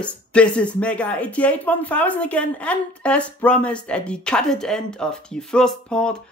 guys, this is Mega881000 again, and as promised at the cutted end of the first part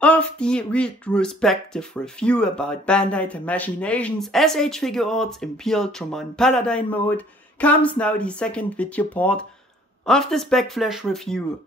of the retrospective review about Bandai Tamashii Nation's S.H.Figuarts Imperialdramon Paladin Mode, comes now the second video part of this Backflash review.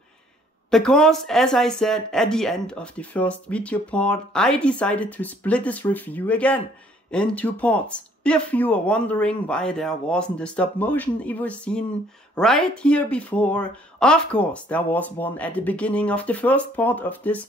Because, as I said at the end of the first video part, I decided to split this review again in two parts. If you are wondering why there wasn't a stop motion Evo scene right here before, of course there was one at the beginning of the first part of this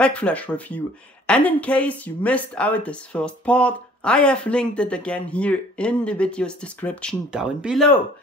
Backflash review. And in case you missed out this first part, I have linked it again here in the video's description down below.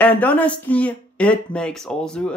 And honestly, it makes also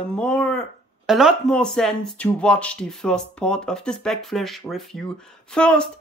a lot more sense to watch the first part of this Backflash review first.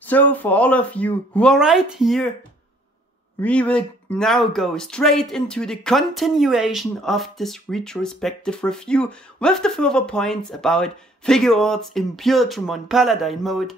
So for all of you who are right here, we will now go straight into the continuation of this retrospective review with the further points about S.H.Figuarts Imperialdramon Paladin Mode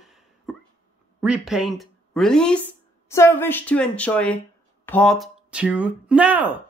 Repaint release. So I wish to enjoy part 2 now.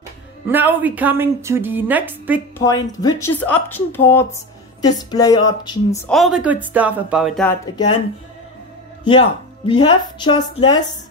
Now we're coming to the next big point, which is option ports, display options, all the good stuff about that again. Yeah, we have just less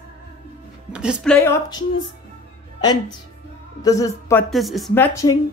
display options, and this is matching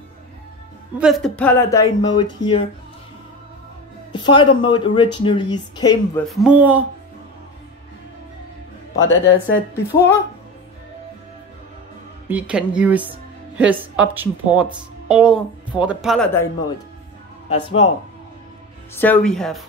with the Paladin mode here. The Fighter mode originally came with more, but as I said before, we can use his option ports all for the Paladin mode as well. So we have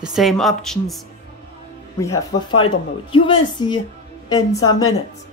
the same options we have the Fighter mode. You will see in some minutes.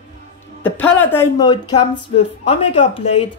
The Paladin mode comes with OmegaBlade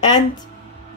and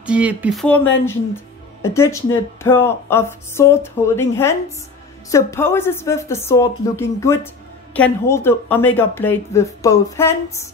the before mentioned additional pair of sword holding hands. So poses with the sword looking good can hold the OmegaBlade with both hands,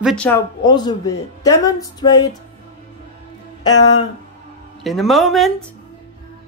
which I also will demonstrate in a moment.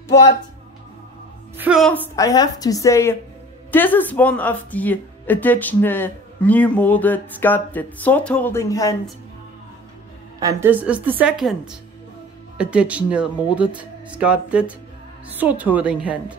But first I have to say, this is one of the additional new molded sculpted sword holding hand, and this is the second additional molded sculpted sword holding hand.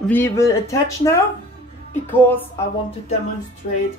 We will attach now because I want to demonstrate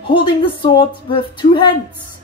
holding the sword with two hands.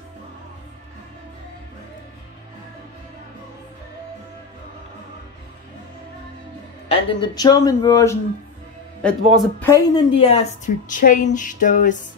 And in the German version, it was a pain in the ass to change those,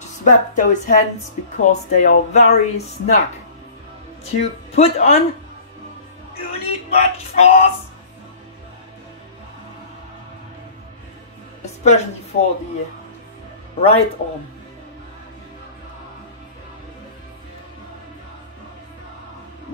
to swap those hands, because they are very snug. To put on, you need much force, especially for the right arm.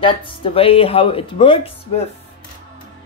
That's the way how it works with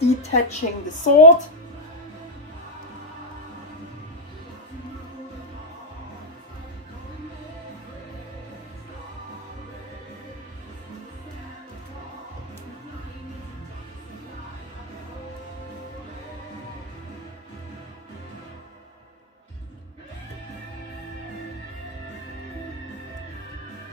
detaching the sword.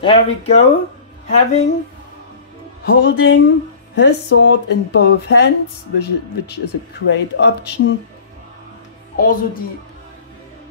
There we go, holding his sword in both hands, which is a great option. Also the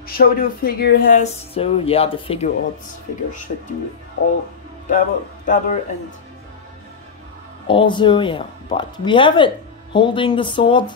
Shodo figure has, so yeah, the Figuarts figure should do it all better, and also yeah, but we have it, holding the sword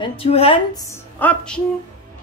in two hands option,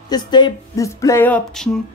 display option.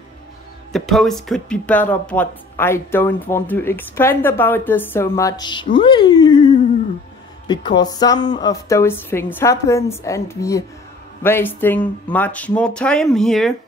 The pose could be better, but I don't want to expand about this so much. Woo! Because some of those things happens and we wasting much more time here.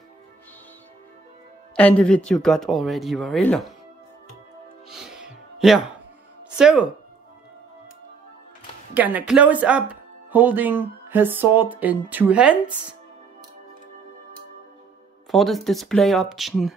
And the video got already very long. Yeah, so gonna close up holding his sword in 2 hands for this display option.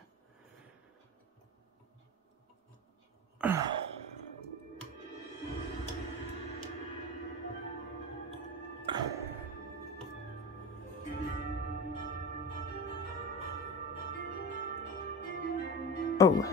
Oh,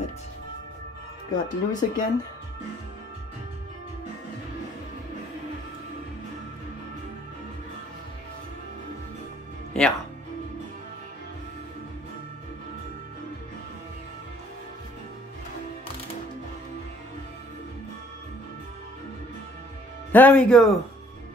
it got loose again. Yeah. There we go.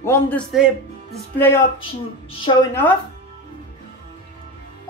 One display option showing off.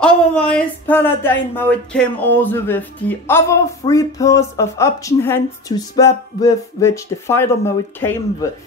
Otherwise, Paladin Mode came also with the other 3 pairs of option hands to swap with, which the Fighter Mode came with.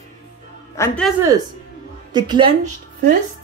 And this is the clenched fist,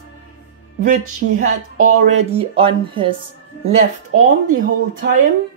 which he had already on his left arm the whole time.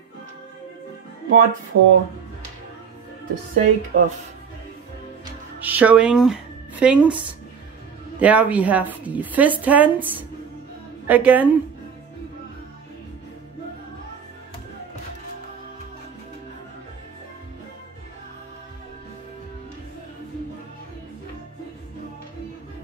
But for the sake of showing things, there we have the fist hands again.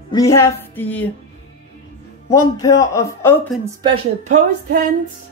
We have the 1 pair of open special post hands.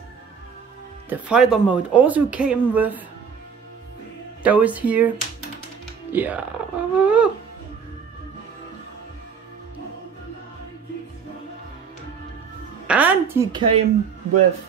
The Fighter Mode also came with those here. Yeah. And he came with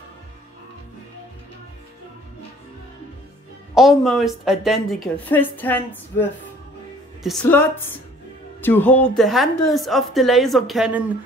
almost identical fist hands with the slots to hold the handles of the laser cannon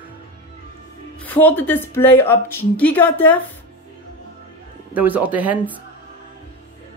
for the display option Giga-Death. Those are the hands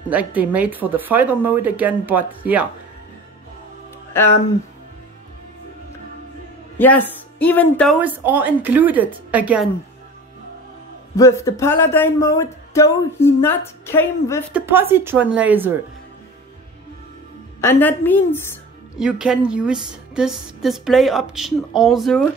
like they made for the Fighter Mode again, but yeah. Yes, even those are included again with the Paladin Mode, though he not came with the Positron Laser. And that means you can use this display option also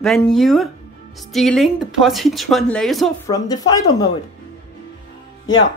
when you stealing the Positron Laser from the Fighter Mode. Yeah.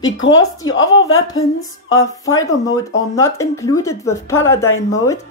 Because the other weapons of Fighter Mode are not included with Paladin Mode,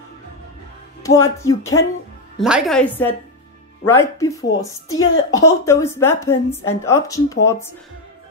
but you can, like I said right before, steal all those weapons and option parts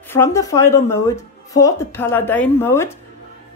from the Fighter Mode for the Paladin Mode.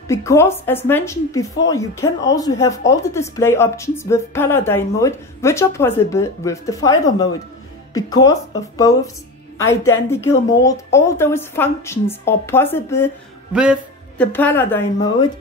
Because, as mentioned before, you can also have all the display options with Paladin Mode, which are possible with the Fighter Mode. Because of both identical mold, all those functions are possible with the Paladin Mode.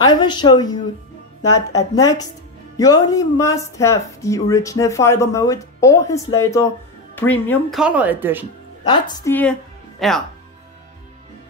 I will show you that at next. You only must have the original Fighter Mode or his later premium color edition. That's the, yeah,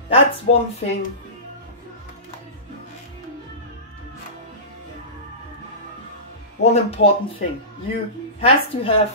that's one thing. One important thing, you have to have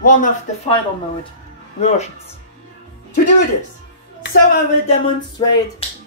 one of the Fighter Mode versions to do this. So I will demonstrate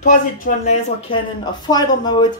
Positron Laser Cannon of Fighter Mode,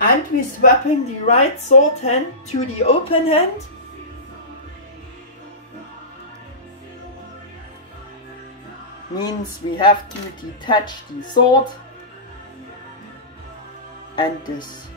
and we're swapping the right sword hand to the open hand. Means we have to detach the sword and this.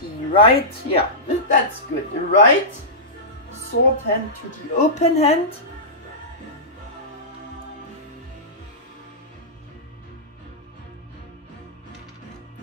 The right, yeah, that's good. The right sword hand to the open hand.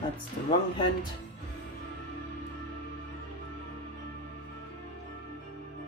That's the wrong hand.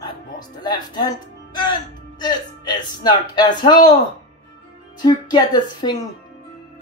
That was the left hand. And this is snug as hell to get this thing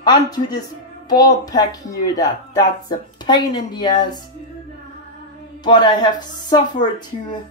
onto this ball pack here. That's a pain in the ass. But I have suffered to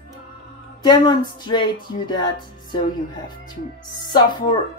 demonstrate you that, so you have to suffer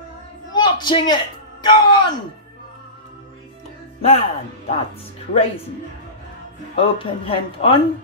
watching it. Go on! Man, that's crazy. Open hand on.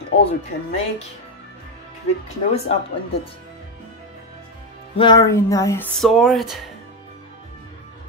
You also can make quick close-up on that very nice sword.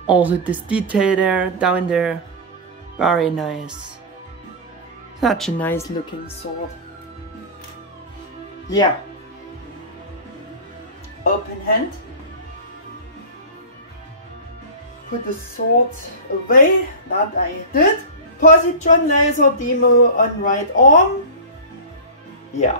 Also this detail there, down there, very nice. Such a nice looking sword. Yeah. Open hand. Put the sword away, that I did. Positron Laser demo on right arm. Yeah.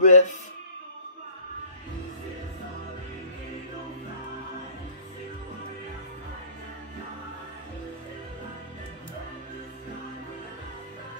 With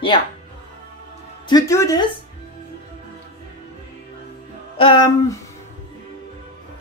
yeah. To do this,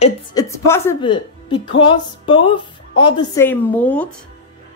it's possible because both are the same mold.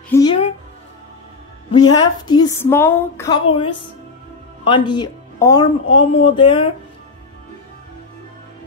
Here we have these small covers on the arm armor there,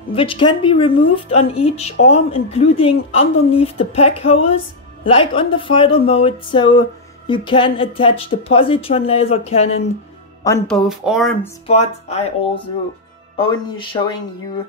which can be removed on each arm, including underneath the pack holes, like on the fighter mode, so you can attach the positron laser cannon on both arms. But I also only showing you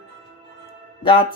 that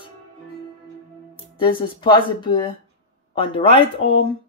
this is possible on the right arm.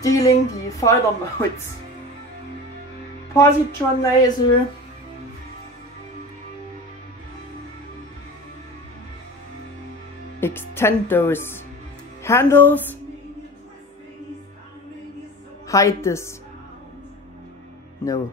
Stealing the fighter mode's positron laser. Extend those handles. Hide this. No.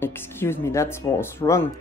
Excuse me, that was wrong.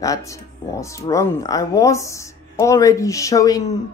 That was wrong. I was already showing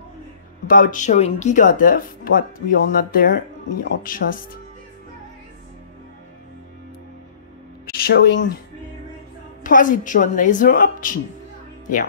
Giga-Death, but we are not there. We are just showing positron laser option. Yeah.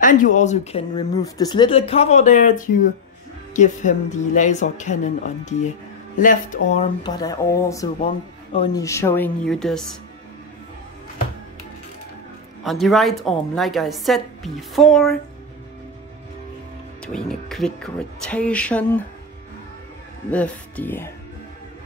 And you also can remove this little cover there to give him the laser cannon on the left arm, but I also want only showing you this on the right arm, like I said before. Doing a quick rotation with the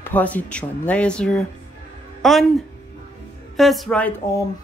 positron laser on his right arm.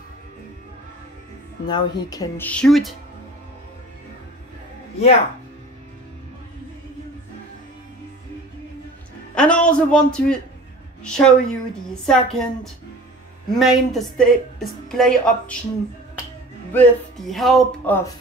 Now he can shoot. Yeah. And I also want to show you the second main display option with the help of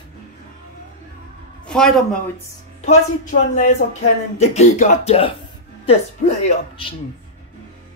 fighter modes, positron laser cannon, the Giga-Death-display option.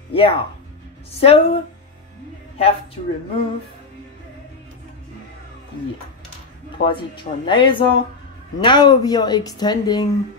Yeah, so have to remove the positron laser. Now we are extending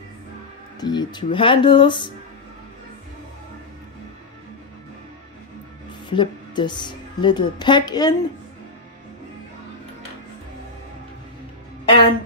the two handles. Flip this little pack in and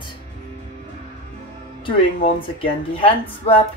doing once again the hand swap.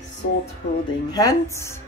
Sword holding hands.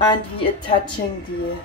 And we attaching the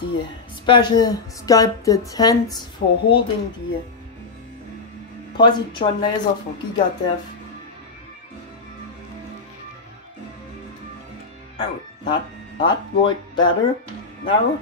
the special sculpted hands for holding the positron laser for Giga-Death. Oh, that worked better now.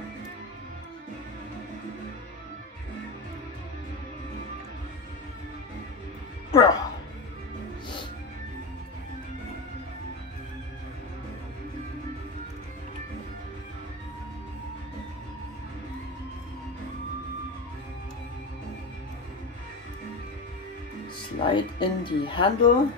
Slide in the handle,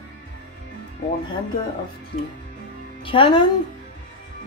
one handle of the cannon,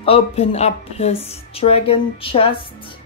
open up his dragon chest,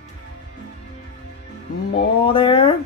more there,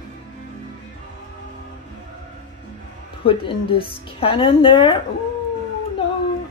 put in this cannon there. Ooh, no.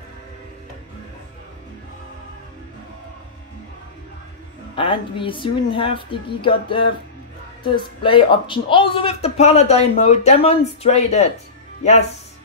And we soon have the Giga-Death-display option, also with the Paladin mode demonstrated. Yes.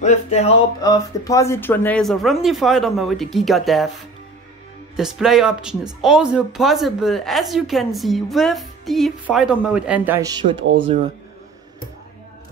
with the help of the Positron Laser from the Fighter Mode, the Giga-Death-display option is also possible, as you can see, with the Fighter Mode. And I should also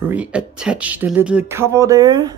reattach the little cover there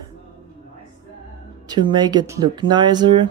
to make it look nicer.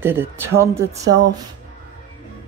Did it turn itself?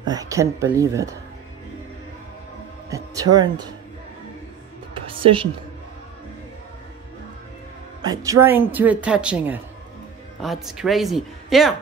I can't believe it. It turned the position by trying to attaching it. That's crazy. Yeah,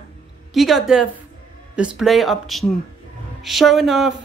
Giga-Death-display option shown off.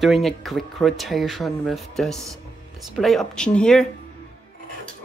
Doing a quick rotation with this display option here.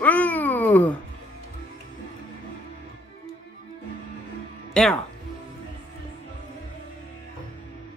Ooh. Yeah.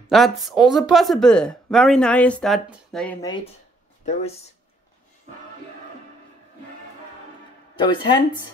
That's also possible. Very nice that they made those hands.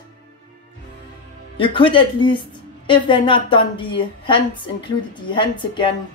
You could at least, if they're not done the hands, included the hands again,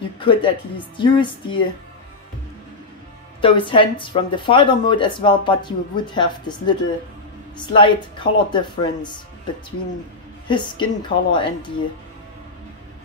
you could at least use those hands from the Fighter Mode as well, but you would have this little slight color difference between his skin color and the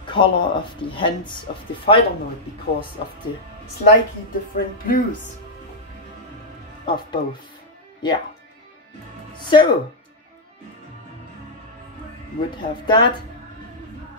color of the hands of the Fighter Mode because of the slightly different blues of both. Yeah. So would have that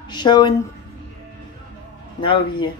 shown. Now we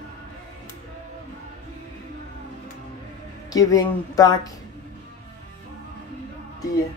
giving back the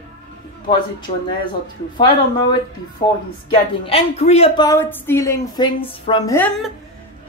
Positron Laser to Fighter Mode before he's getting angry about stealing things from him.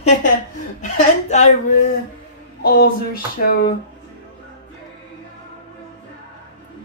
And I will also show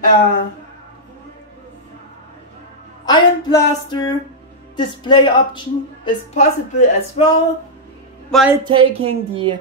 Iron Blaster display option is possible as well, while taking the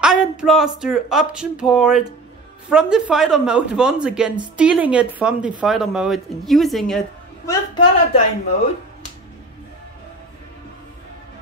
Iron Blaster option port from the Fighter Mode, once again stealing it from the Fighter Mode and using it with Paladin Mode.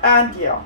And yeah,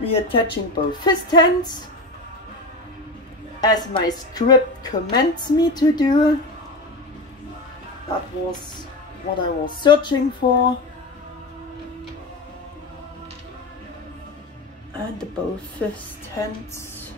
reattaching both fist hands as my script commands me to do. That was what I was searching for. And both fist hands.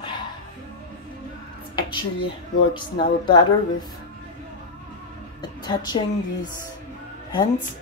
It actually works now better with attaching these hands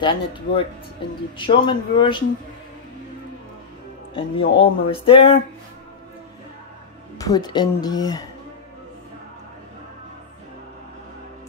than it worked in the German version. And we are almost there. Put in the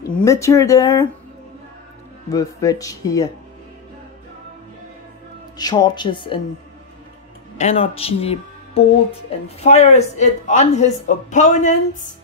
emitter there, with which he charges an energy bolt and fires it on his opponents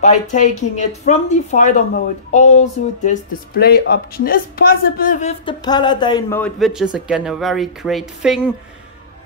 by taking it from the Fighter Mode. Also, this display option is possible with the Paladin Mode, which is again a very great thing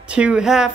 to have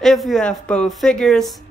if you have both figures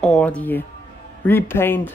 or the repaint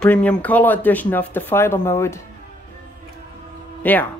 premium color edition of the Fighter Mode. Yeah.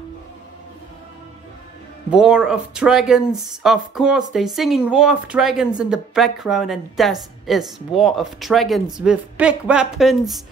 War of Dragons, of course, they singing War of Dragons in the background, and this is War of Dragons with big weapons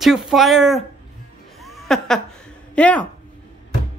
to fire. Yeah.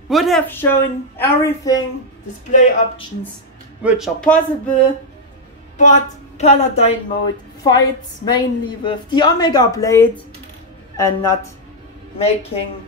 Would have shown everything, display options which are possible, but Paladin Mode fights mainly with the OmegaBlade and not making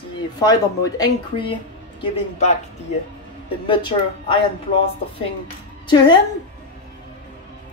the Fighter Mode angry, giving back the emitter Iron Blaster thing to him.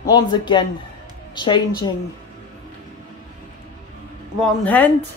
Once again, changing one hand.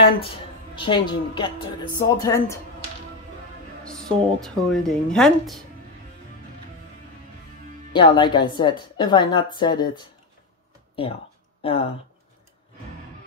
And changing again to the sword hand. Sword holding hand. Yeah, like I said, if I not said it, yeah,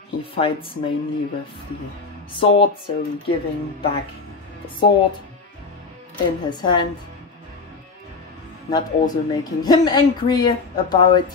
he fights mainly with the sword, so giving back the sword in his hand, not also making him angry about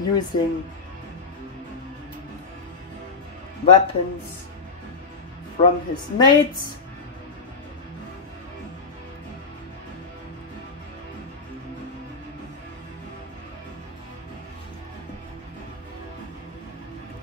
using weapons from his mates.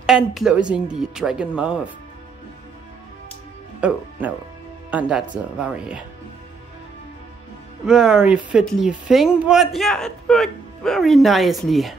And closing the dragon mouth. Oh no, and that's a very fiddly thing, but yeah, it worked very nicely,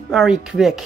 very quick.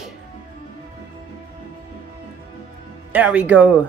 There we go,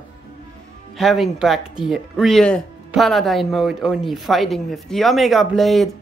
having back the real Paladin mode, only fighting with the OmegaBlade.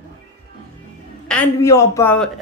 And we are about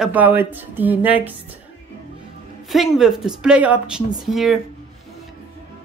the next thing with display options here,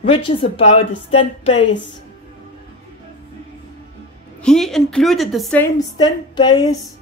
which is about the Standbase. He included the same Standbase,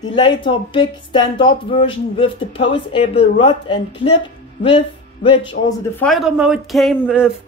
the later big standard version with the posable rod and clip, with which also the Fighter Mode came with.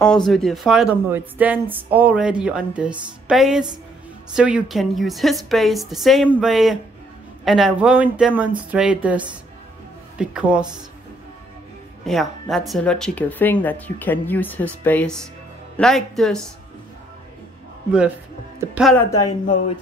Also the Fighter Mode stands already on this base, so you can use his base the same way, and I won't demonstrate this because, yeah, that's a logical thing that you can use his base like this with the Paladin mode.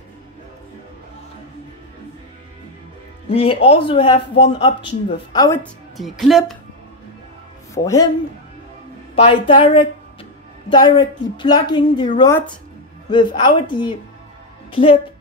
We also have one option without the clip for him, by directly plugging the rod without the clip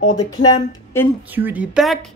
or the clamp into the back.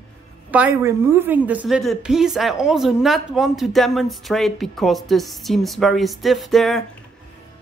By removing this little piece, I also not want to demonstrate because this seems very stiff there.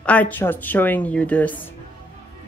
I just showing you this.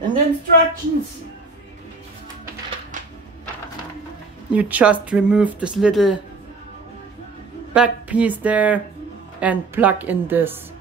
And the instructions. You just remove this little back piece there and plug in this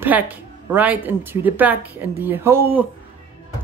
pack right into the back and the hole,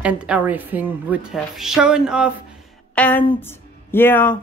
and everything would have shown off. And yeah,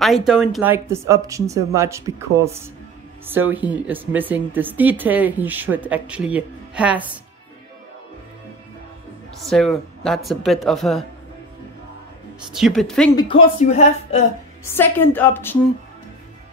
I don't like this option so much because so he is missing this detail he should actually has. So that's a bit of a stupid thing, because you have a second option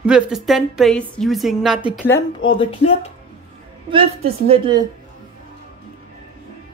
with the Standbase using not the clamp or the clip, with this little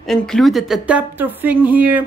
included adapter thing here,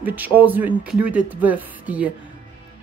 which also included with the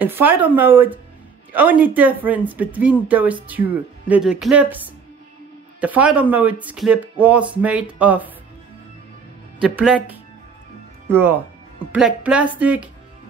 Fighter Mode. The only difference between those two little clips, the Fighter Mode's clip was made of the black plastic,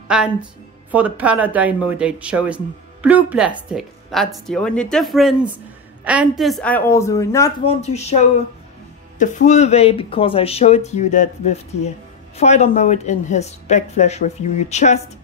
and for the Paladin Mode they chosen blue plastic. That's the only difference. And this I also not want to show the full way, because I showed you that with the Fighter Mode in his Backflash review, you just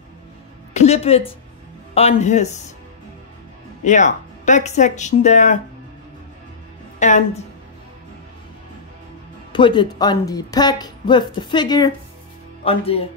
clip it on his back section there and put it on the pack with the figure on the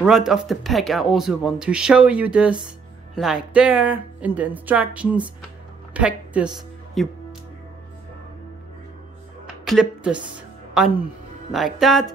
rod of the pack. I also want to show you this, like there in the instructions. Pack this, you clip this on like that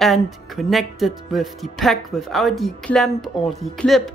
and connect it with the pack without the clamp or the clip,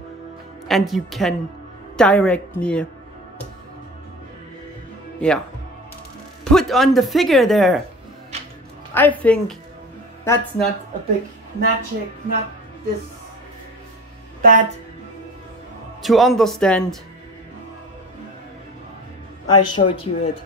and you can directly put on the figure there. I think that's not a big magic, not this bad to understand. I showed you it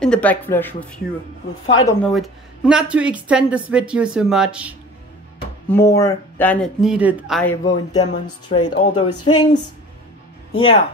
in the Backflash review with Fighter Mode. Not to extend this video so much more than it needed, I won't demonstrate all those things. Yeah.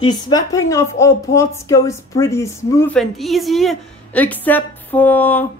The swapping of all parts goes pretty smooth and easy, except for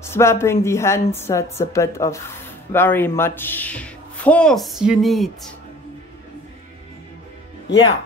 swapping the hands. That's a bit of very much force you need. Yeah.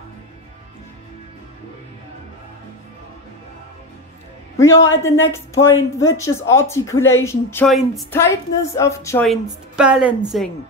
We are at the next point, which is articulation, joints, tightness of joints, balancing.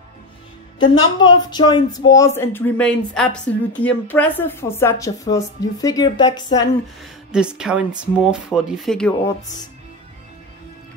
The number of joints was and remains absolutely impressive for such a first new figure back then. This counts more for the Figuarts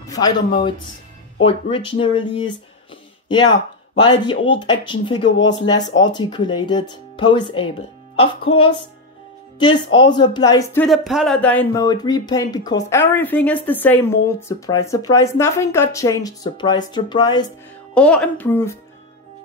Fighter Mode's original release. Yeah, while the old action figure was less articulated, pose-able. Of course, this also applies to the Paladin Mode Repaint because everything is the same mold. Surprise, surprise, nothing got changed. Surprise, surprise, or improved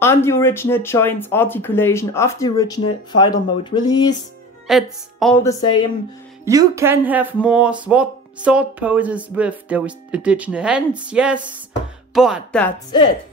on the original joints articulation of the original Fighter Mode release. It's all the same. You can have more sword poses with those additional hands, yes, but that's it.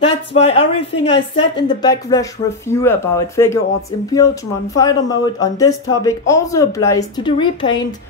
That's why everything I said in the Backflash review about Figuarts Imperialdramon Fighter Mode on this topic also applies to the repaint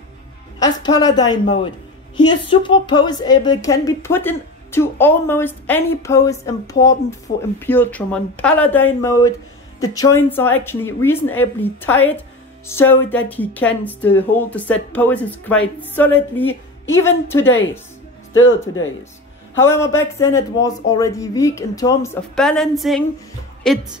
as Paladin Mode. He is super pose-able, can be put into almost any pose important for Imperialdramon Paladin Mode. The joints are actually reasonably tight so that he can still hold the set poses quite solidly, even still today's. However, back then it was already weak in terms of balancing. It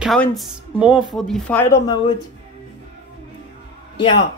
counts more for the Fighter Mode. Yeah.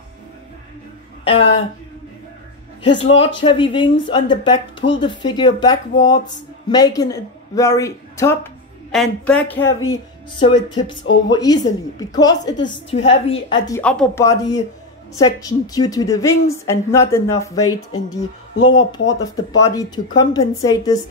His large heavy wings on the back pull the figure backwards, making it very top and back heavy, so it tips over easily. Because it is too heavy at the upper body section due to the wings and not enough weight in the lower part of the body to compensate this,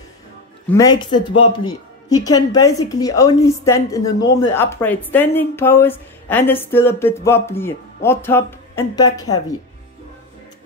makes it wobbly. He can basically only stand in a normal upright standing pose and is still a bit wobbly or top and back heavy.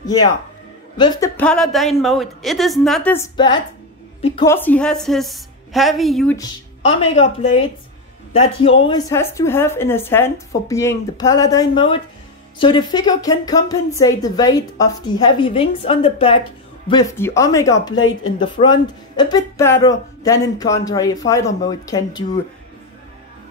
Yeah, with the Paladin Mode it is not as bad because he has his heavy huge OmegaBlade that he always has to have in his hand for being the Paladin Mode. So the figure can compensate the weight of the heavy wings on the back with the OmegaBlade in the front a bit better than in contrary Fighter Mode can do.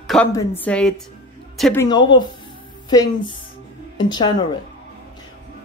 Compensate tipping over things in general.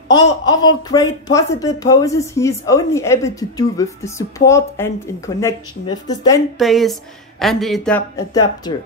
All other great possible poses he is only able to do with the support and in connection with the Standbase and the adapter.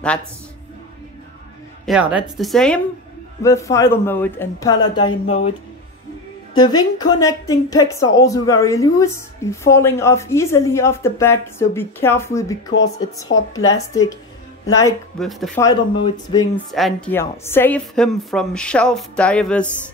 That's the same with Fighter Mode and Paladin Mode. The wing connecting pegs are also very loose, falling off easily off the back, so be careful because it's hard plastic like with the Fighter Mode's wings, and yeah, save him from shelf divers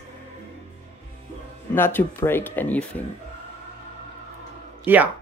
not to break anything. Yeah.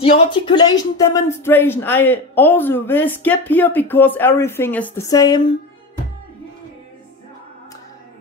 The articulation demonstration I also will skip here because everything is the same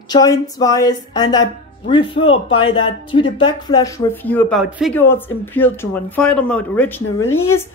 joints wise, and I refer by that to the Backflash review about Figuarts Imperialdramon Fighter Mode original release,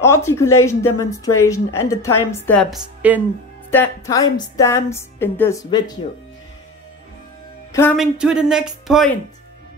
articulation demonstration and the timestamps in this video. Coming to the next point,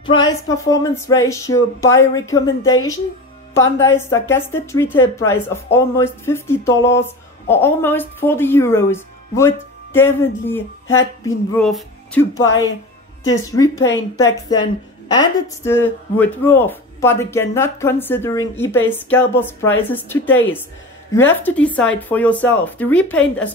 price performance ratio by recommendation. Bandai suggested retail price of almost $50 or almost 40 euros would definitely had been worth to buy this repaint back then, and it still would worth, but again not considering eBay scalpers prices today's. You have to decide for yourself. The repaint as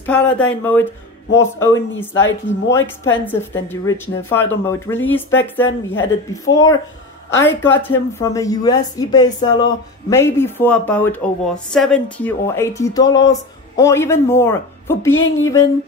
Paladin Mode was only slightly more expensive than the original Fighter Mode release back then. We had it before. I got him from a US eBay seller, maybe for about over $70 or $80 or even more. For being even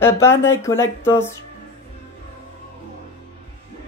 a Bandai Collectors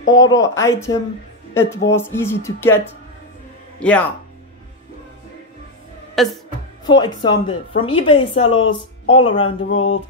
order item, it was easy to get. Yeah. As for example, from eBay sellers all around the world.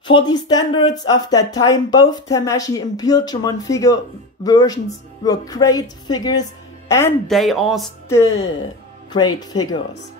For the standards of that time, both Tamashii Imperialdramon figure versions were great figures, and they are still great figures.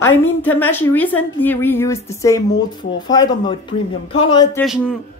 I mean, Tamashii recently reused the same mold for Fighter Mode Premium Color Edition.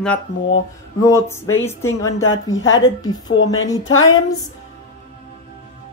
not more words wasting on that. We had it before many times.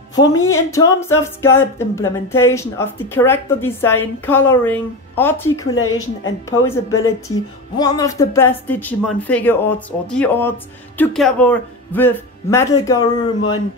For me, in terms of sculpt implementation of the character design, coloring, articulation and posability, one of the best Digimon figure arts or D-Arts, together with Metal Garurumon,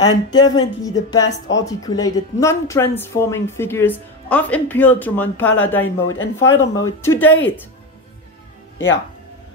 and definitely the best articulated non-transforming figures of Imperialdramon Paladin Mode and Fighter Mode to date. Yeah,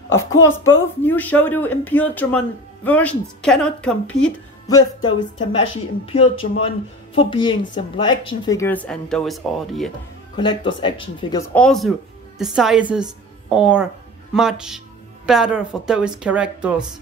of course both new Shodo Imperialdramon versions cannot compete with those Tamashii Imperialdramon for being simpler action figures, and those are the Collectors Action Figures. Also, the sizes are much better for those characters.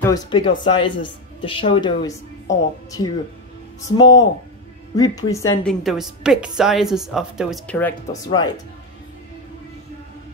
Those bigger sizes, the Shodos, are too small, representing those big sizes of those characters, right?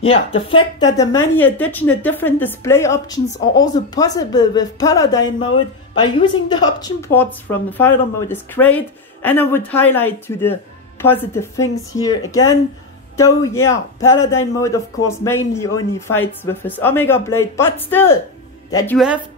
Yeah, the fact that the many additional different display options are also possible with Paladin Mode by using the option ports from the Fighter Mode is great, and I would highlight to the positive things here again. Though yeah, Paladin Mode of course mainly only fights with his OmegaBlade, but still, that you have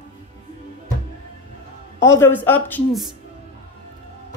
all those options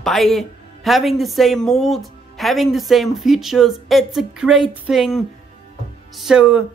by having the same mold, having the same features, it's a great thing. So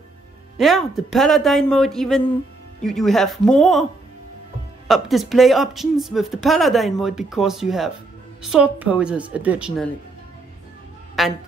yeah, the Paladin Mode, even you have more display options with the Paladin Mode because you have sword poses additionally, and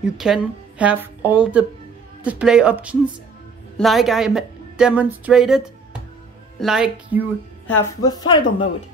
you can have all the display options like I demonstrated, like you have with Fighter Mode.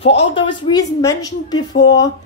For all those reasons mentioned before,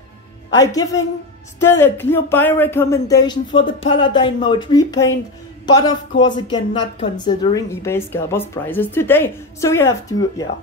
I'm giving still a clear buy recommendation for the Paladin Mode Repaint, but of course again not considering eBay scalpers prices today. So you have to, yeah,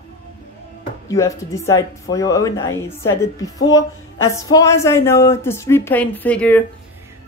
you have to decide for your own. I said it before, as far as I know, this repaint figure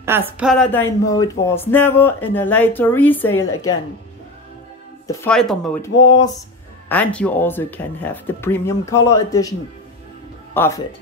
as Paladin Mode was never in a later resale again. The Fighter Mode was, and you also can have the premium color edition of it.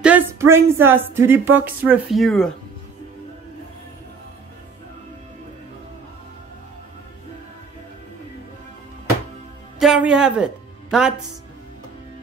This brings us to the box review. There we have it. That's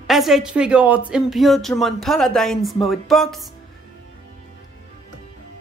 S.H.Figuarts Imperialdramon Paladin Mode box.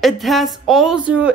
It has also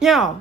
yeah,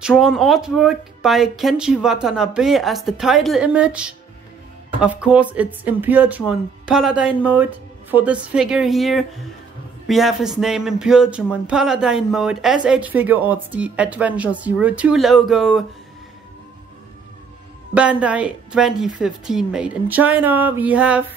drawn artwork by Kenji Watanabe as the title image. Of course, it's Imperialdramon Paladin Mode for this figure here. We have his name, Imperialdramon Paladin Mode, S.H.Figuarts, the Adventure 02 logo. Bandai 2015 made in China. We have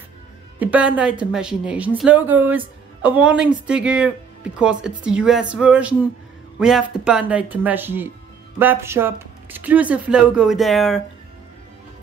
the Bandai Tamashii Nations logos, a warning sticker because it's the US version. We have the Bandai Tamashii webshop exclusive logo there.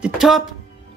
The top,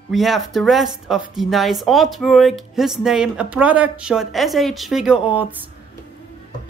we have the rest of the nice artwork, his name, a product shot, S.H.Figuarts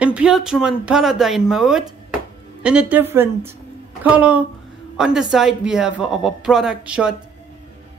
Imperialdramon Paladin Mode in a different color. On the side we have our product shot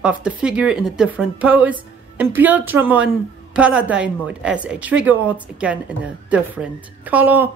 of the figure in a different pose. Imperialdramon Paladin Mode S.H.Figuarts, again in a different color.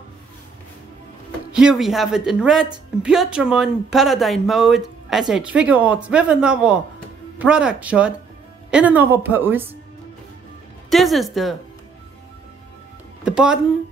Here we have it in red. Imperialdramon Paladin Mode S.H.Figuarts with another product shot in another pose. This is the button.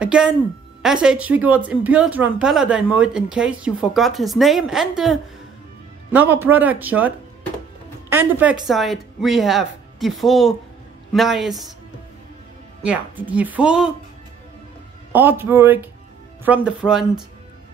Again, S.H.Figuarts Imperialdramon Paladin Mode, in case you forgot his name, and another product shot. And the back side we have the full nice, yeah, the full artwork from the front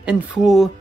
in full,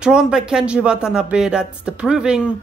drawn by Kenji Watanabe. That's the proving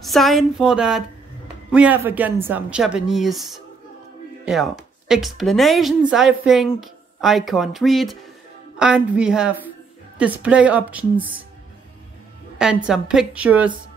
sign for that. We have again some Japanese, yeah, explanations, I think. I can't read. And we have display options and some pictures,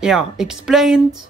yeah, explained,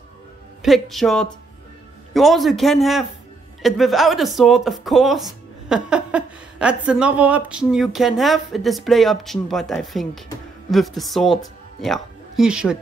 pictured. You also can have it without a sword, of course. That's another option. You can have a display option, but I think with the sword, yeah, he should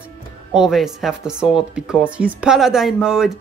always have the sword because he's Paladin Mode.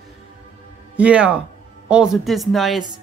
Yeah, also this nice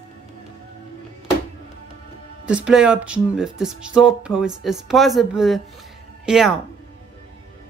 display option with this sword pose is possible. Yeah,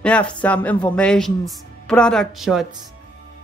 we have some informations, product shots,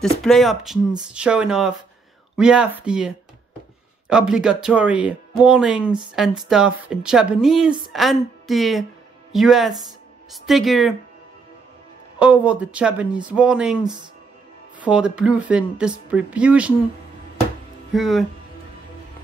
display options shown off. We have the obligatory warnings and stuff in Japanese and the US sticker over the Japanese warnings for the bluefin distribution,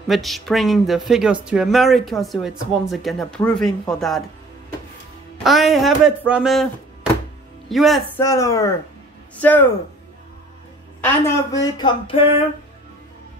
which bringing the figures to America, so it's once again approving for that. I have it from a US seller. So, and I will compare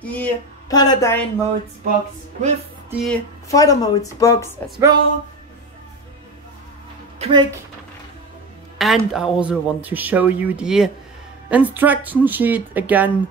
the Paladin Mode box with the Fighter Mode box as well. Quick. And I also want to show you the instruction sheet again.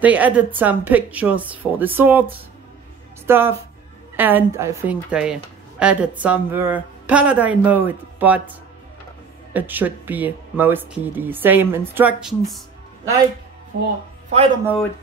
They added some pictures for the sword stuff, and I think they added somewhere Paladin Mode, but it should be mostly the same instructions like for Fighter Mode.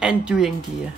And doing the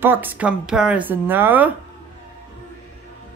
box comparison now.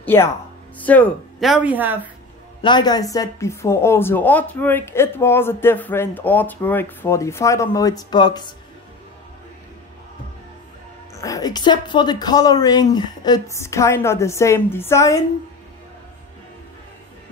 Yeah, so now we have, like I said before, also artwork. It was a different artwork for the Fighter Modes box. Except for the coloring, it's kinda the same design.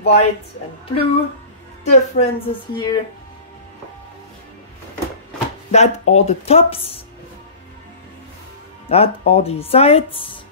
White and blue differences here. That are the tops. That are the sides.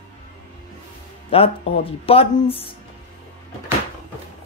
That are the buttons.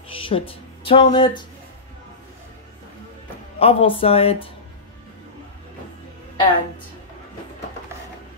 Should turn it. Other side. And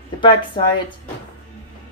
the back side.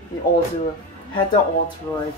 We also had the artwork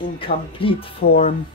in complete form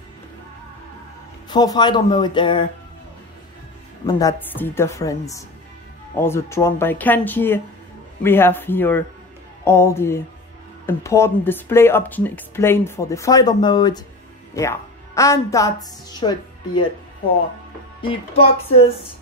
for Fighter Mode there. And that's the difference. Also drawn by Kenji. We have here all the important display option explained for the Fighter Mode. Yeah, and that should be it for the boxes.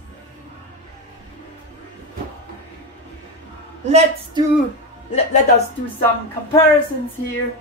Let us do some comparisons here.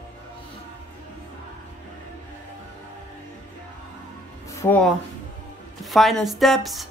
For the final steps.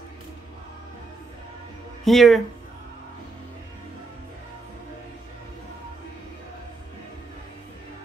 Here,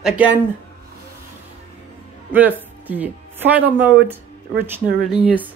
again, with the Fighter Mode, original release,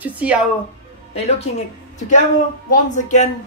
to see how they're looking together once again,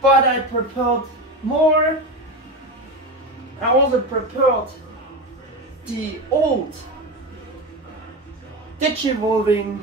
but I prepared more. I also prepared the old Digivolving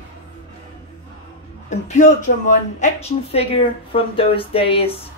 Imperialdramon action figure from those days,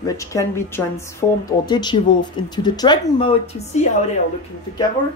which can be transformed or digivolved into the Dragon mode to see how they are looking together.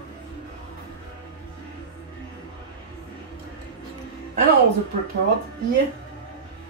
And I also prepared the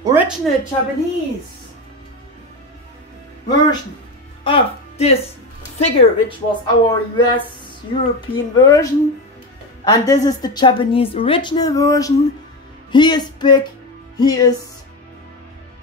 original Japanese version of this figure, which was our European version. And this is the Japanese original version. He is big, he is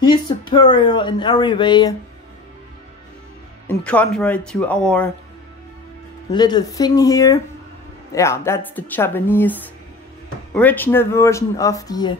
superior in every way, in contrary to our little thing here. Yeah, that's the Japanese original version of the,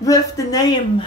with the name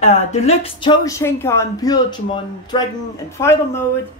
Deluxe Choshinka Imperialdramon Dragon and Fighter Mode.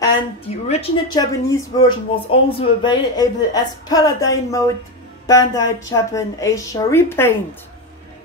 And the original Japanese version was also available as Paladin Mode Bandai Japan Asia Repaint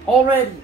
already.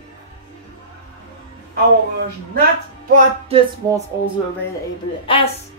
Our version not, but this was also available as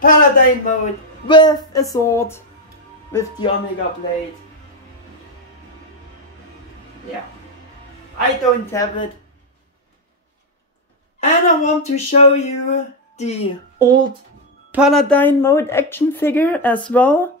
Paladin Mode with a sword, with the OmegaBlade. Yeah, I don't have it. And I want to show you the old Paladin Mode action figure as well,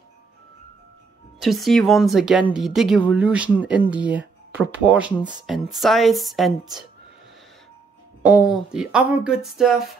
to see once again the Digivolution in the proportions and size and all the other good stuff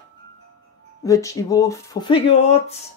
which evolved for Figuarts.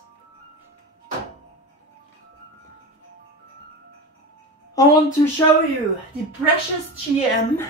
I want to show you the precious GM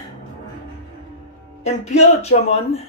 Imperialdramon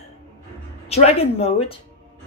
Dragon Mode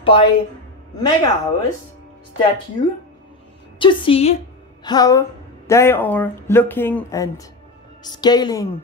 by Mega House statue to see how they are looking and scaling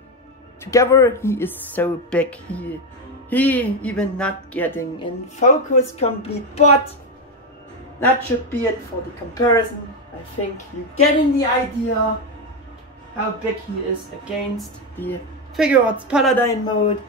together. He is so big, he even not getting in focus complete, but that should be it for the comparison. I think you're getting the idea how big he is against the Figuarts Paladin Mode.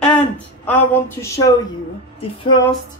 And I want to show you the first,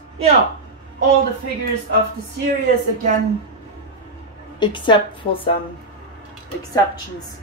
all the figures of the series again, except for some exceptions.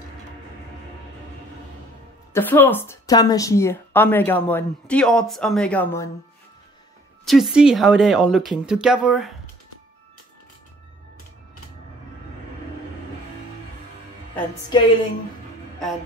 The first Tamashii OmegaBlade, D-Arts OmegaBlade, to see how they are looking together. And scaling, and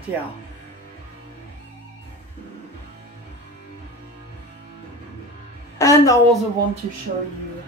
And I also want to show you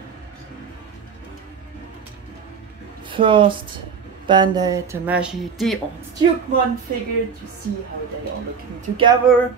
first Bandai Tamashii D-Arts Digimon figure to see how they are looking together.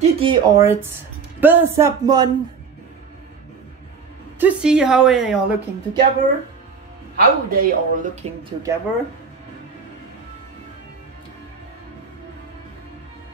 The D-Arts Digimon to see how they are looking together.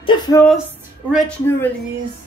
The first original release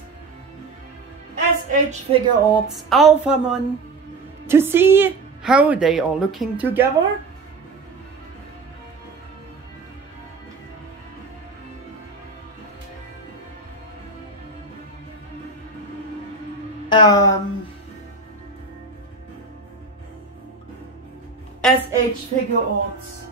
S.H.Figuarts Alphamon to see how they are looking together. S.H.Figuarts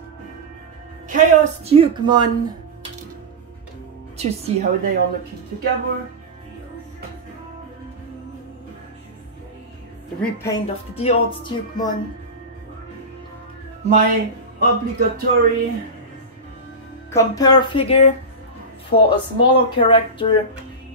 Chaos Digimon to see how they are looking together. The repaint of the D-Arts Digimon. My obligatory compare figure for a smaller character,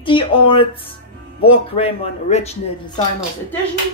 D-Arts Wargreymon Original Designers Edition.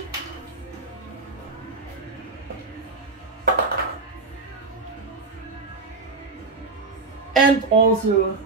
And also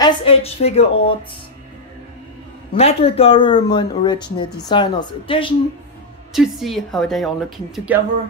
S.H.Figuarts Metal Garurumon Original Designers Edition to see how they are looking together.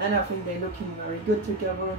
And I think they're looking very good together.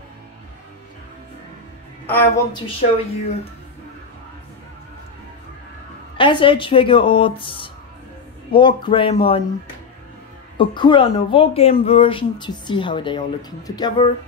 I want to show you S.H.Figuarts Wargreymon Bakura no Wargame version to see how they are looking together.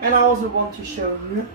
And I also want to show you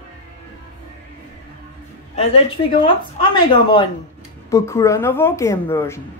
S.H.Figuarts OmegaBlade Bakura no Wargame version.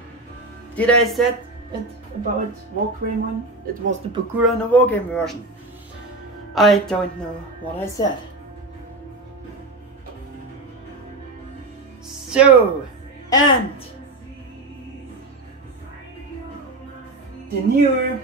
Did I say it about Wargreymon? It was the Bakura no Wargame version. I don't know what I said. So, and the new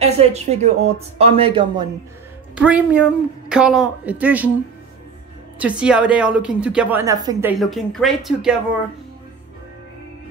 S.H.Figuarts OmegaBlade Premium Color Edition to see how they are looking together, and I think they're looking great together.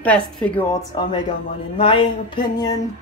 Best Figuarts OmegaBlade in my opinion.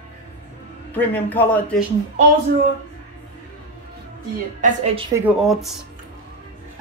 Premium Color Edition. Also the S.H.Figuarts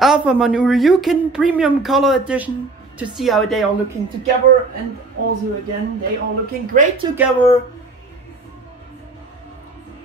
Alphamon Uryuken Premium Color Edition to see how they are looking together, and also again they are looking great together.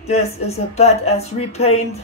This is a badass repaint.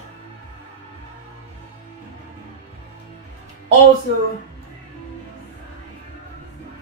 Also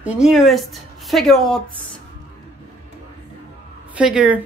the newest Figuarts Figuarts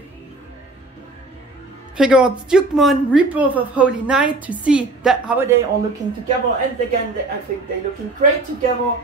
Digimon Rebirth of Holy Knight to see that how they are looking together, and again I think they're looking great together.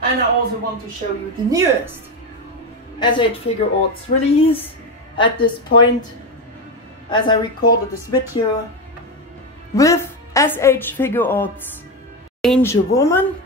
And I also want to show you the newest S.H.Figuarts release at this point as I recorded this video with S.H.Figuarts Angel Woman.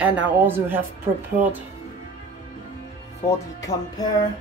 And I also have prepared for the compare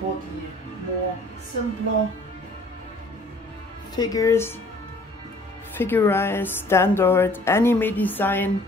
for the more simpler figures, figurized standard anime design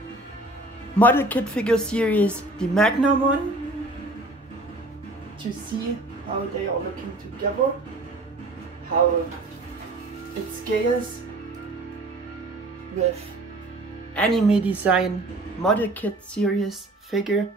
model kit figure series, the Magnamon. to see how they are looking together, how it scales with anime design model kit series figure.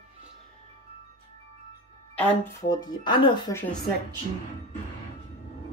And for the unofficial section,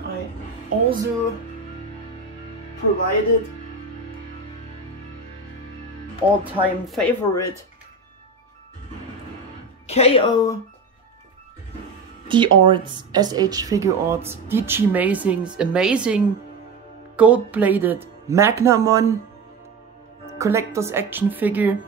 I also provided all-time favorite KO D-Arts S.H.Figuarts Digimazing's amazing gold-plated Magnamon Collectors Action Figure,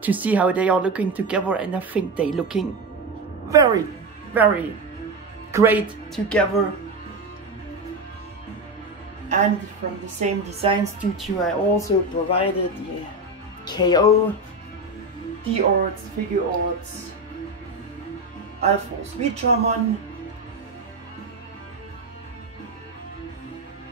to see how they are looking together, and I think they looking very, very great together. And from the same design studio, I also provided the KO D-Arts Figuarts Alpha-Sweetramon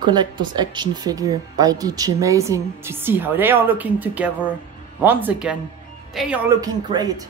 Collectors Action Figure by Digimazing, to see how they are looking together. Once again, they are looking great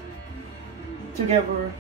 together.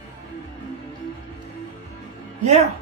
Yeah.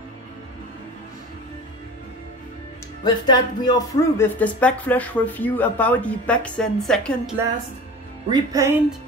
With that, we are through with this Backflash review about the Backsen second last repaint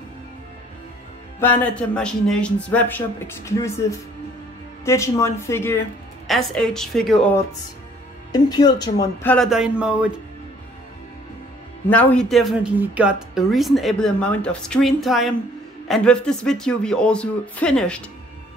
Bandai Tamashii Nation's webshop exclusive Digimon figure S.H.Figuarts Imperialdramon Paladin Mode. Now he definitely got a reasonable amount of screen time, and with this video we also finished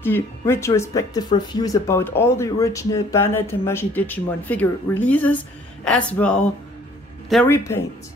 the retrospective reviews about all the original Bandai Tamashii Digimon figure releases, as well their repaints.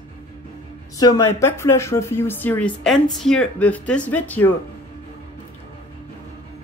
So my Backflash review series ends here with this video.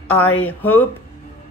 I hope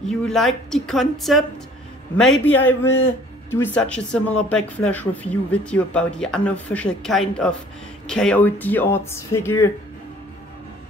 you liked the concept. Maybe I will do such a similar Backflash review video about the unofficial kind of KO D-Arts figure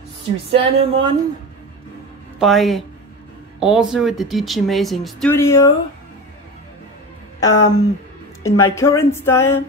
Susanomon by also the Digimazing studio. In my current style,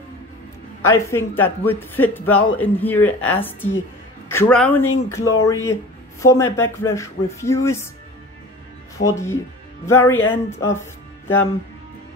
I think that would fit well in here as the crowning glory for my Backflash reviews for the very end of them.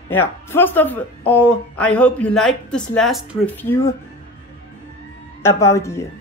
Yeah, first of all, I hope you liked this last review about the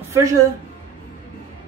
official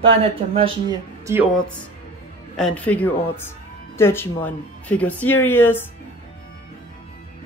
Bandai Tamashii D-Arts and Figuarts Digimon figure series,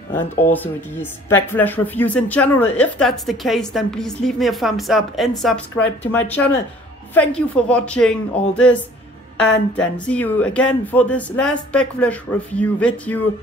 and also these Backflash reviews in general. If that's the case, then please leave me a thumbs up and subscribe to my channel. Thank you for watching all this, and then see you again for this last Backflash review video.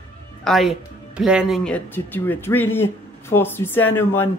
I planning it to do it really for Susanomon,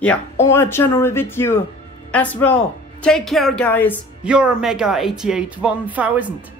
yeah, or a general video as well. Take care guys, your Omega88 1000.